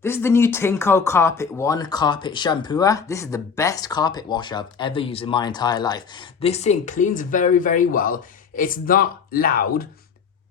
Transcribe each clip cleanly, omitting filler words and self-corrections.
This is the new Tineco Carpet One carpet shampooer. This is the best carpet washer I've ever used in my entire life. This thing cleans very, very well. It's not loud.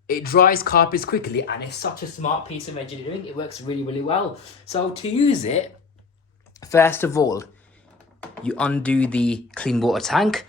It dries carpets quickly, and it's such a smart piece of engineering. It works really, really well. So to use it, first of all, you undo the clean water tank,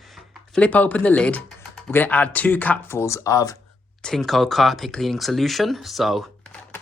flip open the lid. We're going to add 2 capfuls of Tineco carpet cleaning solution. So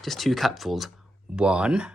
just 2 capfuls. 1,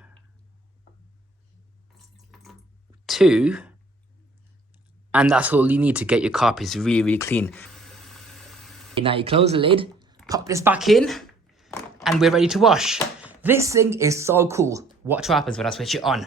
2, and that's all you need to get your carpets really, really clean. Now you close the lid, pop this back in, and we're ready to wash. This thing is so cool. Watch what happens when I switch it on.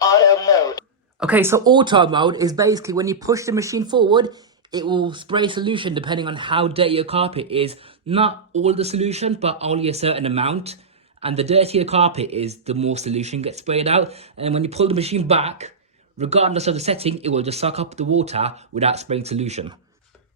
Auto mode. Okay, so auto mode is basically when you push the machine forward, it will spray solution depending on how dirty your carpet is. Not all the solution, but only a certain amount. And the dirtier carpet is, the more solution gets sprayed out. And when you pull the machine back, regardless of the setting, it will just suck up the water without spraying solution.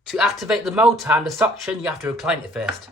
To activate the motor and the suction, you have to recline it first.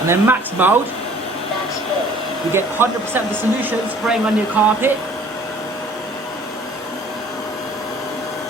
And then max mode, you get 100% of the solution spraying on your carpet.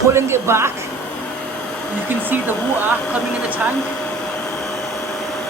Pulling it back, you can see the water coming in the tank.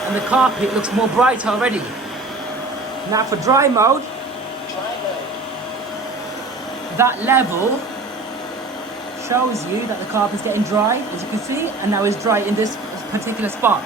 And the carpet looks more bright already. Now for dry mode, that level shows you that the carpet's getting dry, as you can see, and now it's dry in this particular spot.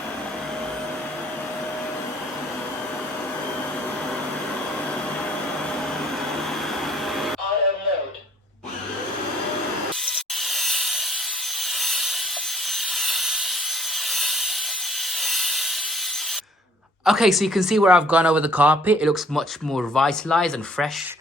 Okay, so you can see where I've gone over the carpet. It looks much more revitalized and fresh.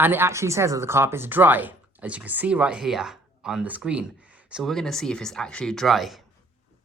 And it actually says that the carpet's dry, as you can see right here on the screen. So we're gonna see if it's actually dry.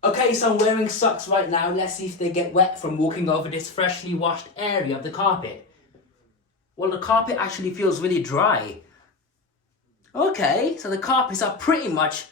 Okay, so I'm wearing socks right now. Let's see if they get wet from walking over this freshly washed area of the carpet. Well, the carpet actually feels really dry. Okay, so the carpets are pretty much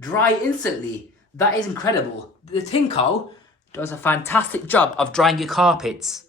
dry instantly. That is incredible. The Tineco does a fantastic job of drying your carpets.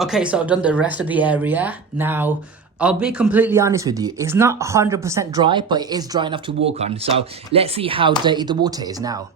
Okay, so I've done the rest of the area. Now, I'll be completely honest with you. It's not 100% dry, but it is dry enough to walk on. So let's see how dirty the water is now.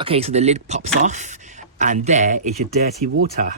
Okay, so the lid pops off, and there is your dirty water.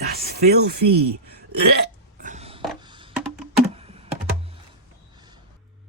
That's filthy. Ugh.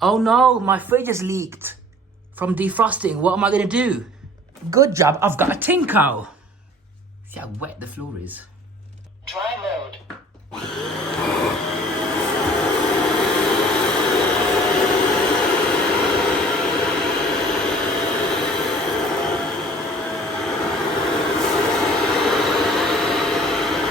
Oh no, my fridge has leaked from defrosting. What am I gonna do? Good job, I've got a Tineco. See how wet the floor is. Dry mode.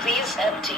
Please empty.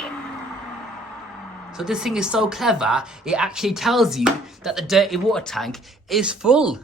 So this thing is so clever, it actually tells you that the dirty water tank is full.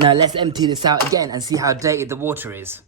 Now let's empty this out again and see how dirty the water is.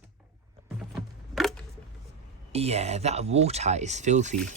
Yeah, that water is filthy.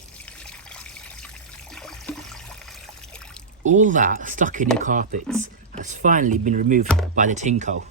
All that stuck in your carpets has finally been removed by the Tineco.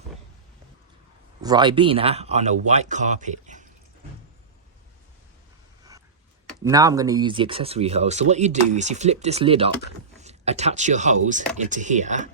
Ribena on a white carpet. Now I'm going to use the accessory hose. So what you do is you flip this lid up, attach your hose into here.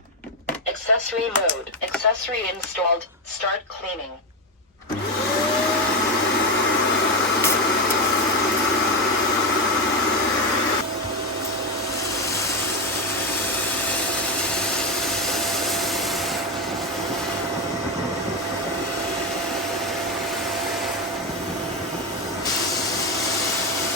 Accessory mode. Accessory installed. Start cleaning.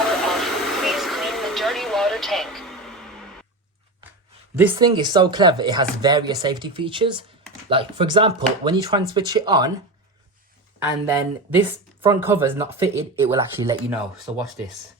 Power off. Please clean the dirty water tank. This thing is so clever, it has various safety features. Like, for example, when you try and switch it on, and then this front cover is not fitted, it will actually let you know. So watch this.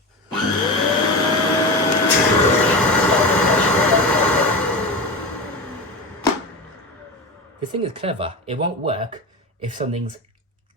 This thing is clever. It won't work if something's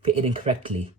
fitted incorrectly.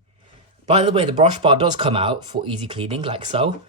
By the way, the brush bar does come out for easy cleaning, like so.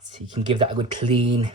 So you can give that a good clean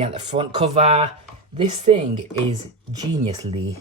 out the front cover. This thing is geniusly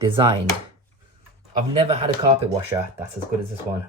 designed. I've never had a carpet washer that's as good as this one.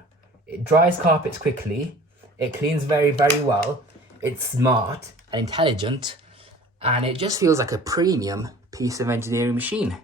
It dries carpets quickly. It cleans very, very well. It's smart and intelligent. And it just feels like a premium piece of engineering machine.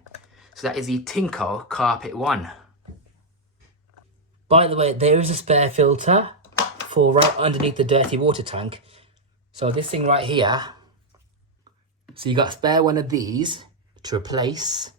So that is the Tineco Carpet One. By the way, there is a spare filter for right underneath the dirty water tank. So this thing right here, so you got a spare one of these to replace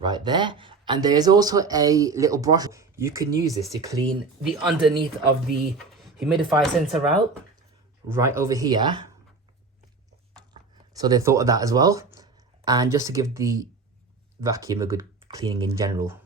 right there. And there's also a little brush. You can use this to clean the underneath of the humidifier sensor out right over here. So they thought of that as well. And just to give the vacuum a good cleaning in general.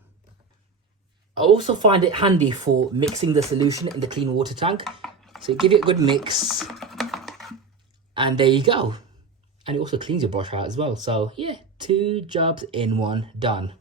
I also find it handy for mixing the solution in the clean water tank. So give it a good mix. And there you go. And it also cleans your brush out as well. So yeah, 2 jobs in 1 done.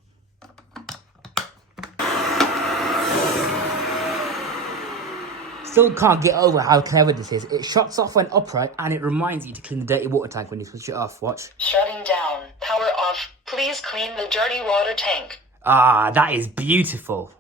Still can't get over how clever this is. It shuts off when upright and it reminds you to clean the dirty water tank when you switch it off. Watch. Shutting down. Power off. Please clean the dirty water tank. Ah, that is beautiful.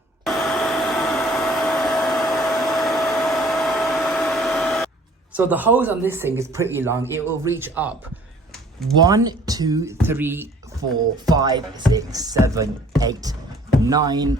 So the hose on this thing is pretty long. It will reach up 1, 2, 3, 4, 5, 6, 7, 8, 9.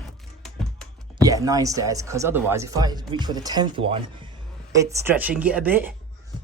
Yeah, 9 stairs. Because otherwise, if I reach for the 10th one, it's stretching it a bit.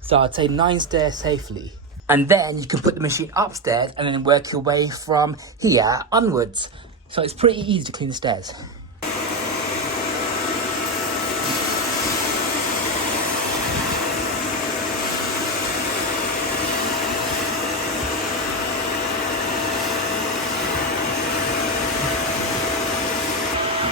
So I'd say 9 stairs safely. And then you can put the machine upstairs and then work your way from here onwards. So it's pretty easy to clean the stairs.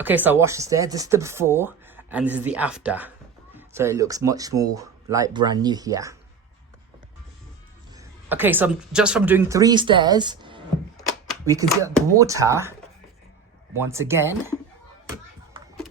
Okay, so I washed the stairs. This is the before and this is the after. So it looks much more like brand new here. Okay, so just from doing 3 stairs, we can see that the water, once again,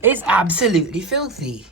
is absolutely filthy.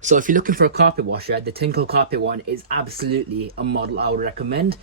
So if you're looking for a carpet washer, the Tineco Carpet One is absolutely a model I would recommend.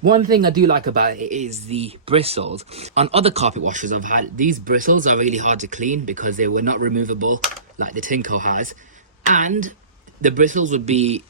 One thing I do like about it is the bristles. On other carpet washers I've had, these bristles are really hard to clean because they were not removable like the Tineco has. And the bristles would be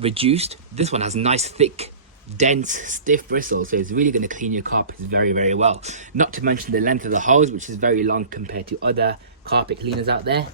reduced. This one has nice, thick, dense, stiff bristles, so it's really going to clean your carpets very, very well. Not to mention the length of the hose, which is very long compared to other carpet cleaners out there.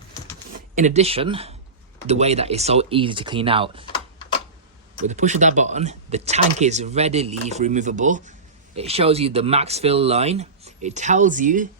In addition, the way that it's so easy to clean out. With the push of that button, the tank is readily removable. It shows you the max fill line. It tells you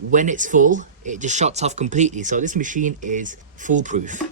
when it's full, it just shuts off completely. So this machine is foolproof.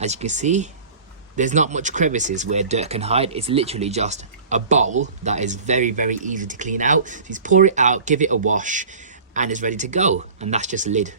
As you can see, there's not much crevices where dirt can hide. It's literally just a bowl that is very, very easy to clean out. So you just pour it out, give it a wash, and it's ready to go. And that's just a lid.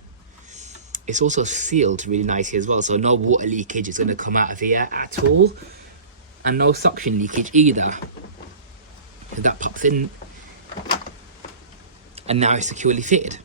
It's also sealed really nicely as well, so no water leakage is going to come out of here at all. And no suction leakage either. So that pops in. And now it's securely fitted.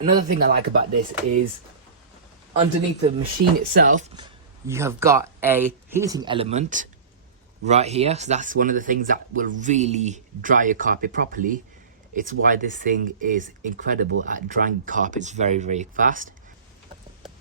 Another thing I like about this is underneath the machine itself, you have got a heating element right here. So that's one of the things that will really dry your carpet properly. It's why this thing is incredible at drying carpets very, very fast.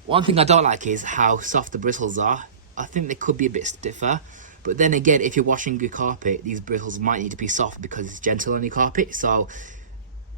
One thing I don't like is how soft the bristles are. I think they could be a bit stiffer. But then again, if you're washing your carpet, these bristles might need to be soft because it's gentle on your carpet. So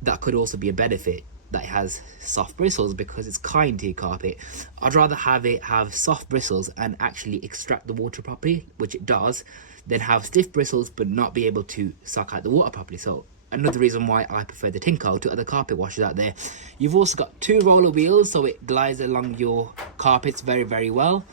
that could also be a benefit, that it has soft bristles because it's kind to your carpet. I'd rather have it have soft bristles and actually extract the water properly, which it does, than have stiff bristles but not be able to suck out the water properly. So another reason why I prefer the Tineco to other carpet washers out there. You've also got 2 roller wheels, so it glides along your carpets very, very well.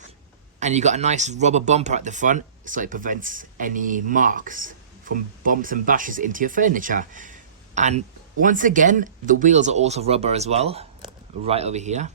And you've got a nice rubber bumper at the front, so it prevents any marks from bumps and bashes into your furniture. And once again, the wheels are also rubber as well, right over here.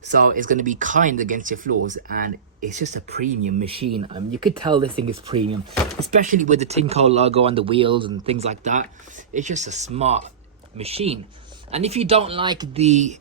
So it's going to be kind against your floors, and it's just a premium machine. You could tell this thing is premium, especially with the Tineco logo on the wheels and things like that. It's just a smart machine. And if you don't like the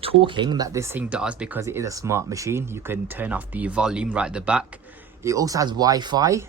talking that this thing does, because it is a smart machine, you can turn off the volume right at the back. It also has Wi-Fi,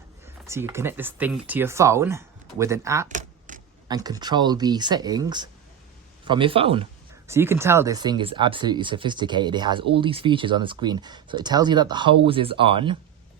so you can connect this thing to your phone with an app and control the settings from your phone. So you can tell this thing is absolutely sophisticated. It has all these features on the screen. So it tells you that the hose is on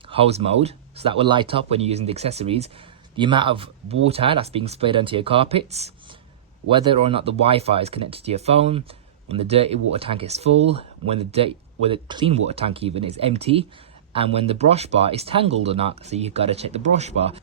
hose mode, so that will light up when you're using the accessories, the amount of water that's being sprayed onto your carpets, whether or not the Wi-Fi is connected to your phone, when the dirty water tank is full, when the clean water tank even is empty, and when the brush bar is tangled or not. So you've got to check the brush bar.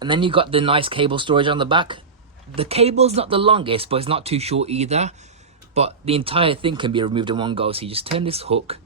And then you've got the nice cable storage on the back. The cable's not the longest, but it's not too short either. But the entire thing can be removed in one go. So you just turn this hook,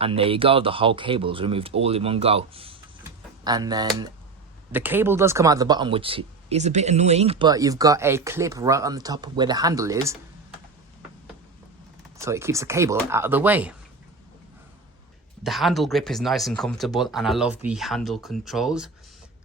and there you go. The whole cable is removed all in one go. And then the cable does come out the bottom, which is a bit annoying, but you've got a clip right on the top where the handle is, so it keeps the cable out of the way. The handle grip is nice and comfortable, and I love the handle controls.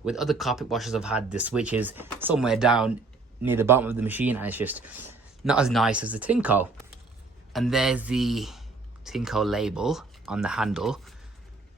With other carpet washers I've had, the switch is somewhere down near the bottom of the machine, and it's just not as nice as the Tineco. And there's the Tineco label on the handle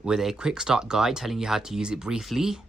with a quick start guide telling you how to use it briefly.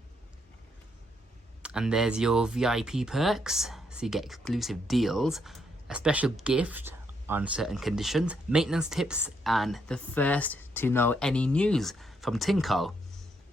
And there's your VIP perks, so you get exclusive deals, a special gift on certain conditions, maintenance tips, and the first to know any news from Tineco.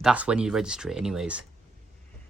That's when you register it anyways.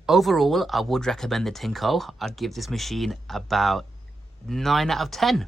Overall, I would recommend the Tineco. I'd give this machine about 9 out of 10.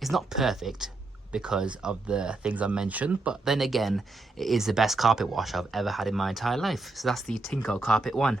It's not perfect because of the things I mentioned, but then again, it is the best carpet washer I've ever had in my entire life. So that's the Tineco Carpet One.